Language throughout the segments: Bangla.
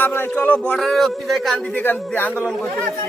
লাভ নাই, চলো বর্ডারের অত্যাচারে কান্দিতে কান্দিতে আন্দোলন করতে হচ্ছে।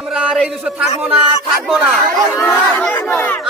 আমরা আর এই দেশে থাকবো না, থাকবো না।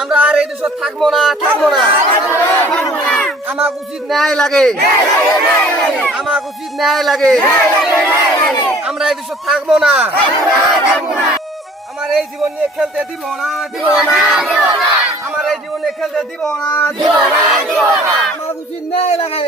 আমরা আর এই দেশে থাকবো না, থাকবো না। আমার উচিত ন্যায় লাগে, আমার উচিত ন্যায় লাগে। আমরা এই দেশে থাকবো না। আমার এই জীবন নিয়ে খেলতে দিব না, দিব না। আমার এই জীবনে খেলতে দিব না, দিব না। আমার উচিত ন্যায় লাগে,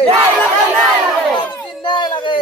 উচিত ন্যায় লাগে।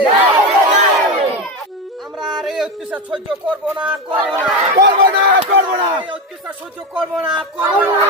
আমরা আর এই অত্যাচার সহ্য করবো না, করবো না, করবো না, করবো না। এই অত্যাচার সহ্য করবো না, করবো না।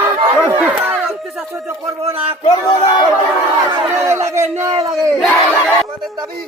অত্যাচার সহ্য করবো না, করবো না। ন্যায় লাগে, ন্যায় লাগে। আমাদের দাবি,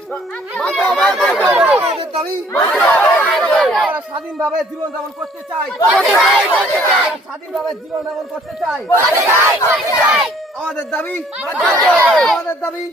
আমাদের দাবি। আমরা স্বাধীনভাবে জীবন যাপন করতে চাই, স্বাধীনভাবে জীবন যাপন করতে চাই। আমাদের দাবি, আমাদের দাবি,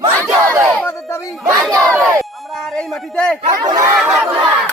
আমাদের দাবি। আমরা আর এই মাটিতে,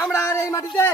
আমরা আর এই মাটিতে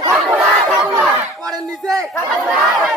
পরের নিচে,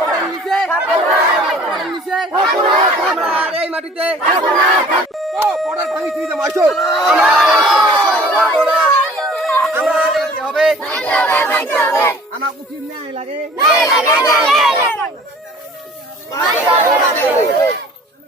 পরের নিচে, পরের নিচে। আমরা আর এই মাটিতে পরের ভাঙি তুই মাইছো। আমরা হবে, আমার উচিত ন্যায় লাগে।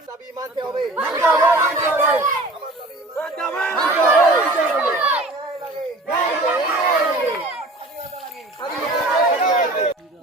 দাবি মানতে হবে,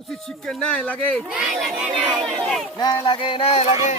উচিত শিক্ষা ন্যায় লাগে, ন্যায় লাগে, ন্যায় লাগে।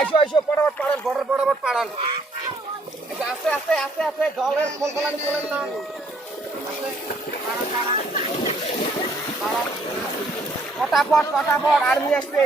আইসো আইসো, পটাপট পাড়ান, পটাপট পাড়ান। আস্তে আস্তে আস্তে আস্তে, জলের কলকলানি চলেন না। ফটাফট ফটাফট, আর্মি আসছে।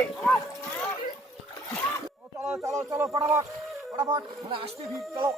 চলো চলো চলো, ফটাফট ফটাফট, আসতে ভিড়। চলো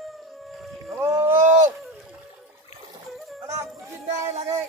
চলো, উচিত ন্যায় লাগে।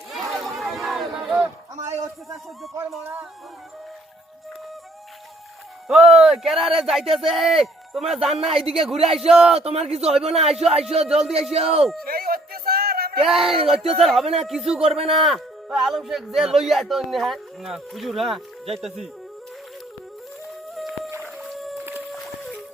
আমার এই অত্যাচার সহ্য করবো না। কেরা রে যাইতেছে, তোমরা জান না, এইদিকে ঘুরে আইসো। তোমার কিছু হইব না, আইসো আইসো, জলদি আইসো। অত্যাচার হবে না, কিছু করবে না। আলম শেখ যে লইয়া তো হ্যাঁ না হুজুর, হ্যাঁ যাইতাছি।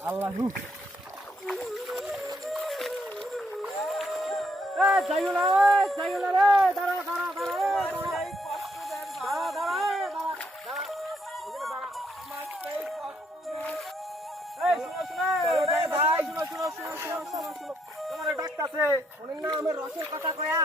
আল্লাহু যাইও না, যাইও না রে। দাঁড়া দাঁড়া দাঁড়া, দাঁড়া দাঁড়া তোমার ডাক্তারছে, শোনেন না, আমার রসের কথা কয়া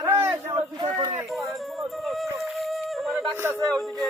তোমার ডাক্তারছে ওইদিকে।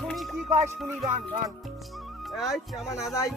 শুনি কি কয়, শুনি গান গান। আমার না যাই,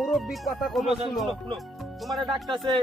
মুরব্বী কথা কম শুনো। তোমার ডাক্তারছে,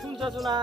শুনছো না?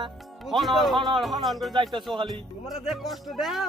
হনন হনন হনন করে যাইতেছো খালি। তোমরা যে কষ্ট দাও,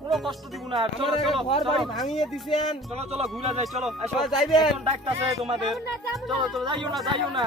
কোনো কষ্ট দিব না। চলো চলো, ঘর বাড়ি ভাঙিয়ে দিছেন। চলো চলো, ঘুরে যাই। চলো যাইবেন, ডাক্তারছে তোমাদের। চলো চলো, যাইও না, যাইও না।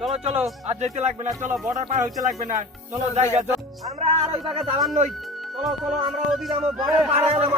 চলো চলো, আর যেতে লাগবে না। চলো, বর্ডার পার হইতে লাগবে না। চলো জায়গা। আমরা আর ওই জায়গা যাবার নই। চলো চলো, আমরা ওদিকে যাবো, বর্ডার পার হয়ে যাবো।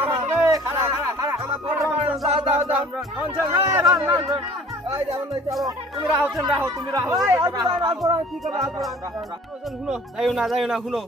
আমার বর্ডার পার যাও যাও যাও। এই যাবেন নই, চলো। তুমি রাহো, তুমি রাহো। কি করবে? শুনো, যাইও না, যাইও না। শুনো,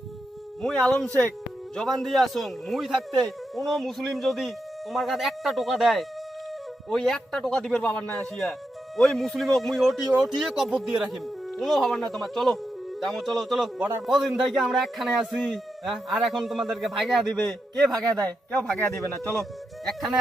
মুই আলম শেখ জবান দিয়ে আসুন, মুই থাকতে কোনো মুসলিম যদি তোমার কাছে একটা টোকা দেয়, ওই একটা টোকা দিবের বাবার না আসিয়া ওই মুসলিমক মুই ওটিয়ে কবর দিয়ে রাখিম। কোনো ভাবার না তোমার। চলো যাবো, চলো চলো। বর্ডার কদিন থেকে আমরা একখানে আছি, হ্যাঁ? আর এখন তোমাদেরকে ভাগিয়া দিবে। কে ভাগিয়া দেয়? কেউ ভাগিয়া দিবে না। চলো, একখানে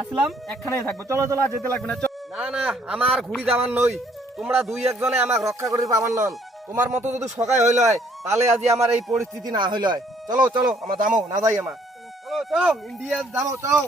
আসলাম, একখানেই থাকবো। চলো চলো, আর যেতে লাগবে না। না না, আমার ঘুরি যাবার নই। তোমরা দুই একজনে আমাকে রক্ষা করি পাবার নন। তোমার মতো যদি সকাই হইল হয়, তাহলে আজি আমার এই পরিস্থিতি না হইল হয়। চলো চলো, আমার দামো না যাই। আমার চলো চলো, ইন্ডিয়া দামো। চলো,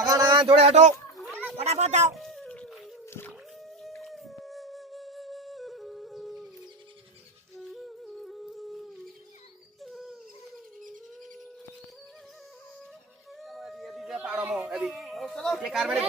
আগান আগান, জোরে হাঁটো। ফটাফট দাও।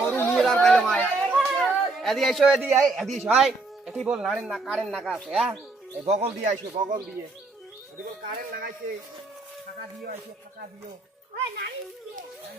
গরু নিয়ে যার পাইলো মায়। এদি আইসো, এদি আই, এদি আইসো। এটি বল নাড়েন না, কারেন্ট নাগা আছে, হ্যাঁ? এই বগল দিয়ে আইসো, বগল দিয়ে। এদি বল কারেন্ট নাগাইছে, ফাঁকা দিও আইসো, ফাঁকা দিও।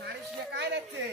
নাড়িস না, কাই রাখছে?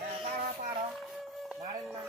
হ্যাঁ, পারো পারো, নাড়েন না,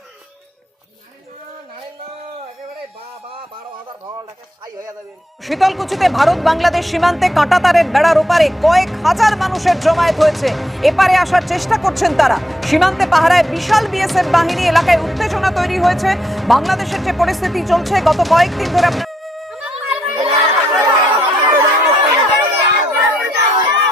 নাড়েন না, নাড়েন না। একেবারে 12,000 ঘর ডাকে ছাই হয়ে হয়ে যাবেন। শীতলকুচিতে ভারত বাংলাদেশ সীমান্তে কাঁটাতারের বেড়ার ওপারে কয়েক হাজার মানুষের জমায়েত হয়েছে। এপারে আসার চেষ্টা করছেন তারা। সীমান্তে পাহারায় বিশাল বিএসএফ বাহিনী। এলাকায় উত্তেজনা তৈরি হয়েছে। বাংলাদেশের যে পরিস্থিতি চলছে গত কয়েকদিন ধরে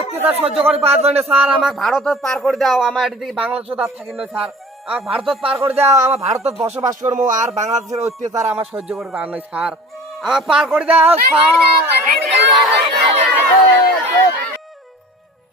অত্যাচার সহ্য করে পাঁচ জনে স্যার আমাকে ভারতত পার করে দাও, আমার এটি থেকে বাংলাদেশে আর থাকি নয় স্যার, আমার ভারতত পার করে দাও, আমার ভারতত বসবাস করবো, আর বাংলাদেশের অত্যাচার আমার সহ্য করে পার নয় স্যার, আমার পার করে দাও স্যার।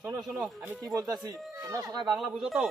শোনো শোনো, আমি কি বলতেছি, তোমরা সবাই বাংলা বুঝো তো?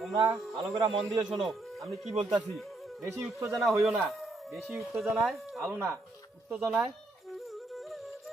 তোমরা ভালো করে মন দিয়ে শোনো আমি কি বলতেছি। বেশি উত্তেজনা হইও না, বেশি উত্তেজনায় ভালো না, উত্তেজনায়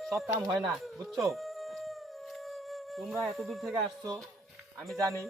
সব কাম হয় না, বুঝছো? তোমরা এত দূর থেকে আসছো, আমি জানি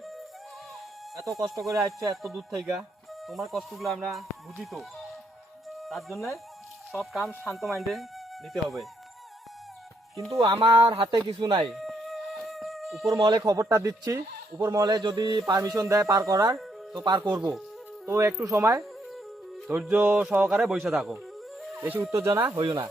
এত কষ্ট করে আসছো এত দূর থেকে, তোমার কষ্টগুলো আমরা বুঝি তো, তার জন্য সব কাম শান্ত মাইন্ডে নিতে হবে। কিন্তু আমার হাতে কিছু নাই, উপর মহলে খবরটা দিচ্ছি, উপর মহলে যদি পারমিশন দেয় পার করার তো পার করব। তো একটু সময় ধৈর্য সহকারে বসে থাকো, বেশি উত্তেজনা হইও না।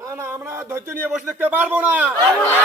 না না, আমরা ধৈর্য নিয়ে বসে থাকতে পারবো না, পারবো না,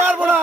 পারবো না,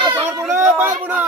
পারবো না, পারবো না,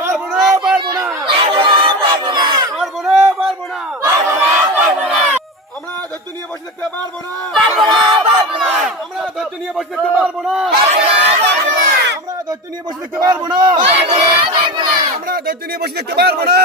পারবো না, পারবো না, পারবো না, আমরা ধৈর্য নিয়ে বসে থাকতে পারবো না, আমরা ধৈর্য নিয়ে বসে থাকতে পারবো না, আমরা ধৈর্য নিয়ে বসে থাকতে পারবো না, আমরা ধৈর্য নিয়ে বসে থাকতে পারবো না,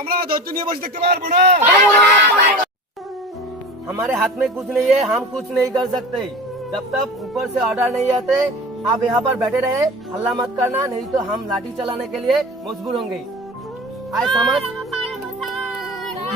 আমরা ধৈর্য নিয়ে বসে থাকতে পারবো না। हमारे हाथ में कुछ नहीं है, हम कुछ नहीं कर सकते, जब तक ऊपर से ऑर्डर नहीं आते आप यहाँ पर बैठे रहे, हल्ला मत करना, नहीं तो हम लाठी चलाने के लिए मजबूर होंगे। आए समझ?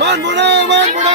मान बुना, मान बुना।